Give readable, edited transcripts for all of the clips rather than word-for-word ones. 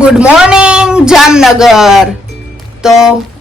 Good morning Jamnagar. તો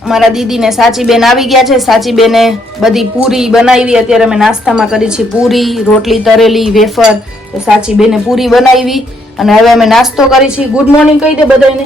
અમારા દીદી ને સાચી બેન આવી ગયા છે. સાચી બેને બધી પૂરી બનાવી. અત્યારે અમે નાસ્તામાં કરી છે પૂરી, રોટલી તરેલી, વેફર. તો સાચી બેને પૂરી બનાવી અને હવે અમે નાસ્તો કરી છે. ગુડ મોર્નિંગ કહી દે બધાને.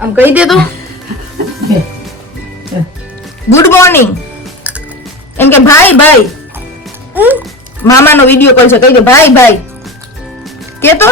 આમ કહી દે તો ગુડ મોર્નિંગ એમ કે ભાઈ ભાઈ. મામાનો વિડિયો કોલ છે, કહી દે ભાઈ ભાઈ કે તો.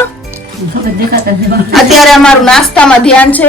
અત્યારે અમારું નાસ્તામાં ધ્યાન છે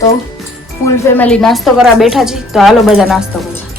તો ફૂલ ફેમિલી નાસ્તો કરવા બેઠા છે. તો હાલો બધા નાસ્તો કરવા.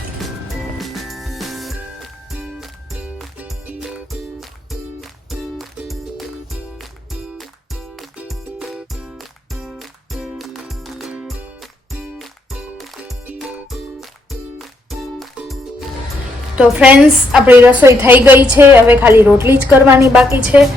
તો ફ્રેન્ડ્સ, આપણી રસોઈ થઈ ગઈ છે. હવે ખાલી રોટલી જ કરવાની બાકી છે.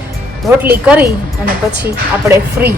રોટલી કરી અને પછી આપણે ફ્રી.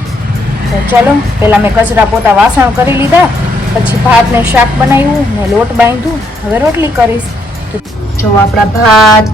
તો ચલો, પહેલાં મેં કચરા પોતા વાસણ કરી લીધા, પછી ભાત ને શાક બનાવ્યું ને લોટ બાંધ્યું. હવે રોટલી કરીશ. તો જો આપણા ભાત,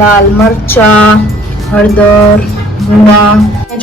લાલ મરચાં, હળદર, મૂળા,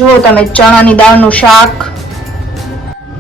જુઓ તમે ચણાની દાળનું શાક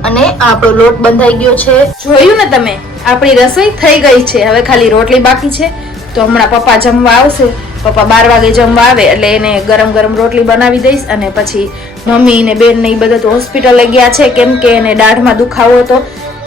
અને આપણો લોટ બંધાઈ ગયો છે. જોયું ને તમે, આપણી રસોઈ થઈ ગઈ છે. હવે ખાલી રોટલી બાકી છે. તો હમણાં પપ્પા જમવા આવશે. પપ્પા 12 વાગે જમવા આવે એટલે એને ગરમ ગરમ રોટલી બનાવી દઈશ. અને પછી મમ્મી ને બેન ને એ બધા તો હોસ્પિટલે ગયા છે, કેમ કે એને દાઢમાં દુખાવો હતો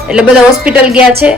એટલે બધા હોસ્પિટલ ગયા છે.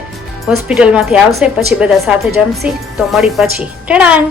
હોસ્પિટલમાંથી આવશે પછી બધા સાથે જમશી. તો મળી પછી. ટેણાણ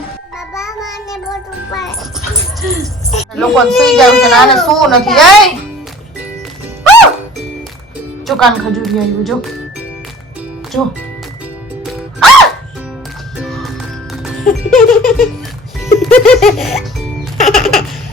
લોકો સુઈ જાય છે, આને શું નથી. એ જો કાન ખજૂરી આવ્યું. જો જો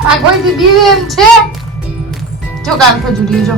આ કોઈથી બીવે એમ છે. જો કાન ખજૂરી. જો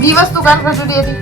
બી વસ્તુ કાન ખજૂરી હતી.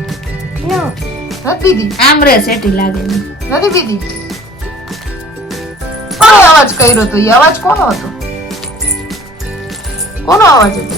નથી દીધી. આમરે સેટી લાગે. નથી દીધી. કોનો અવાજ કર્યો તો? એ અવાજ કોનો હતો? કોનો અવાજ હતો?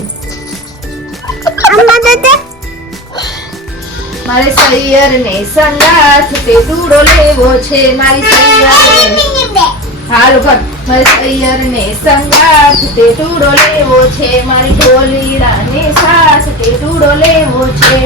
મારી સૈયર ને સંગાથ તે દૂડો લેવો છે. મારી સૈયર ને હાલ કર. મારી સૈયર ને સંગાથ તે દૂડો લેવો છે. મારી ઢોલીડા ને સાથ તે દૂડો લેવો છે.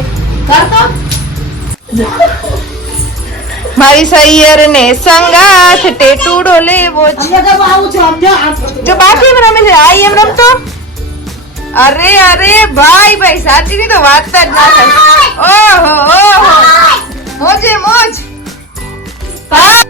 કરતો મારી સૈયર ને સંગાથ તે ટૂડો લેવો છે. જો બાકી એમ રમે છે. આ એમ રમતો. અરે અરે ભાઈ ભાઈ, સાચી ની તો વાત જ ના થાય. ઓહો ઓહો, મોજે મોજ.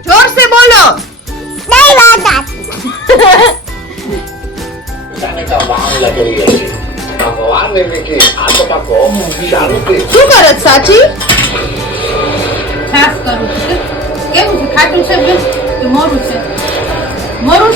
જોર સે બોલો. નહીં વાત આતી. શું કરે સાચી? સાફ કરું છું. કેવું છે? ખાટું છે કે મોરું છે? મોરું.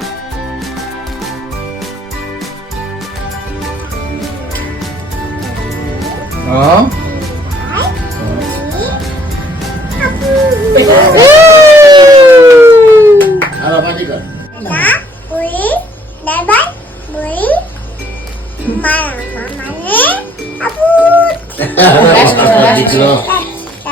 હા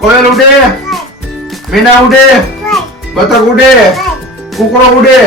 કોયલ ઉડે, મીના ઉડે, બતક ઉડે, કુકડો ઉડે,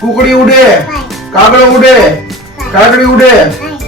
કુકડી ઉડે, કાગડો ઉડે, કાગડી ઉડે,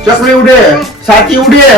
ચકલી ઉડે, સાચી ઉડે.